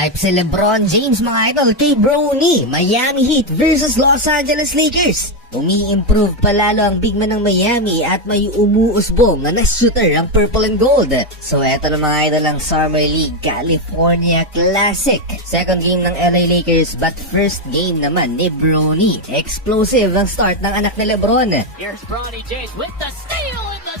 Hype si LeBron James mga idol kay Bronny, Miami Heat versus Los Angeles Lakers. Umi-improve palalo ang big man ng Miami at may umuusbong na shooter ang purple and gold. So eto na mga idol ang Summer League California Classic. Second game ng LA Lakers but first game naman ni Bronny. Explosive ang start ng anak ni LeBron. Here's Bronny James with the steal in the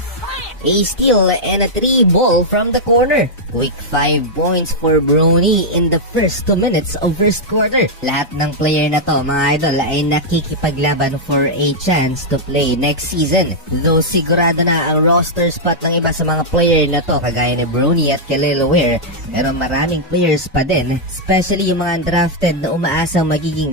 slam. A steal and a 3-ball from the corner. Quick 5 points for Bronny in the first 2 minutes of first quarter. Lahat ng player na to mga idol ay nakikipaglaban for a chance to play next season. Though sigurado na ang roster spot ng iba sa mga player na to kagaya ni Bronny at Kelly Ware, pero maraming players pa din, especially yung mga undrafted na umaasang magiging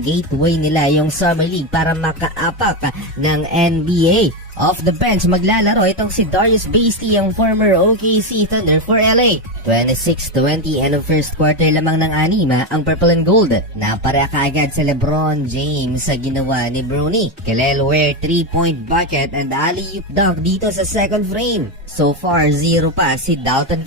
gateway nila yung Summer League para makaapak ng NBA. Off the bench, maglalaro itong si Darius Bazley, ang former OKC Thunder for LA. 26-20 and of first quarter lamang ng anima ang purple and gold. Napara kaagad sa LeBron James sa ginawa ni Bronny. Kelly Ware 3-point bucket and alley-oop dunk dito sa second frame. So far, 0 pa si Dalton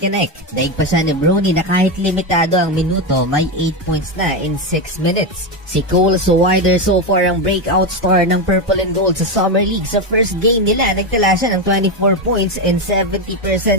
Knecht. Daig pa siya ni Bronny na kahit limitado ang minuto, may 8 points na in 6 minutes. Si Cole Swider so far ang breakout star ng purple and gold sa Summer League. Sa first game nila, nagtala siya ng 24 points and 70%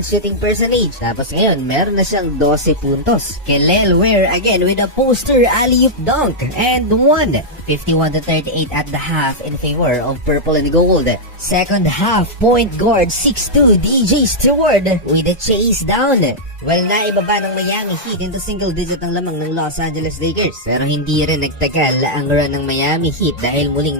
shooting percentage. Tapos ngayon, meron na siyang 12 puntos. Kelly Ware again with a poster alley-oop dunk and won 51-38 at the half in favor of purple and gold. Second half, point guard 6'2" DJ Stewart with a chase down. Well, naibaba ng Miami Heat into single digit ang lamang ng Los Angeles Lakers. Pero hindi rin nagtagal ang run ng Miami Heat dahil muling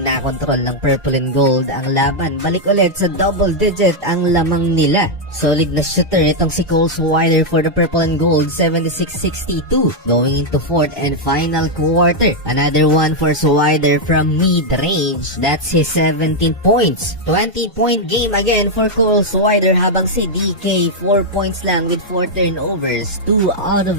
nakontrol ng purple and gold ang laban. Balik ulit sa double digit ang lamang nila. Solid na shooter itong si Cole Swider for the purple and gold, 76-62. Going into fourth and final quarter. Another one for Swider from mid-range. That's his 17 points. 20-point game again for Cole Swider habang si DK 4 points lang with 4 turnovers, 2 out of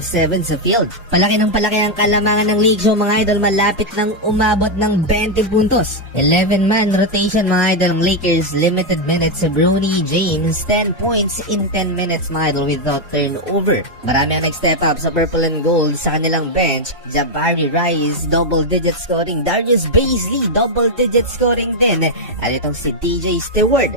7 sa field. Palaki ng palaki ang kalamangan ng league show mga idol, malapit ng umabot ng 20 puntos. 11-man rotation mga idol ng Lakers, limited minutes sa Bronny James, 10 points in 10 minutes mga idol without turnover. Marami ang nag-step up sa purple and gold sa kanilang bench. Jabari Rice, double digit scoring. Darius Bazley, double digit scoring din. At itong si TJ Stewart,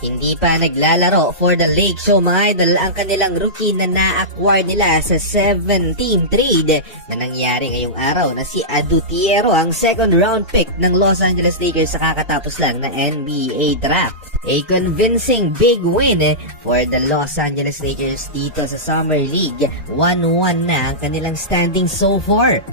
hindi pa naglalaro for the Lake Show mga idol ang kanilang rookie na na-acquire nila sa 7-team trade na nangyari ngayong araw na si Adutiero, ang second round pick ng Los Angeles Lakers sa kakatapos lang na NBA draft. A convincing big win for the Los Angeles Lakers dito sa Summer League. 1-1 na ang kanilang standing so far.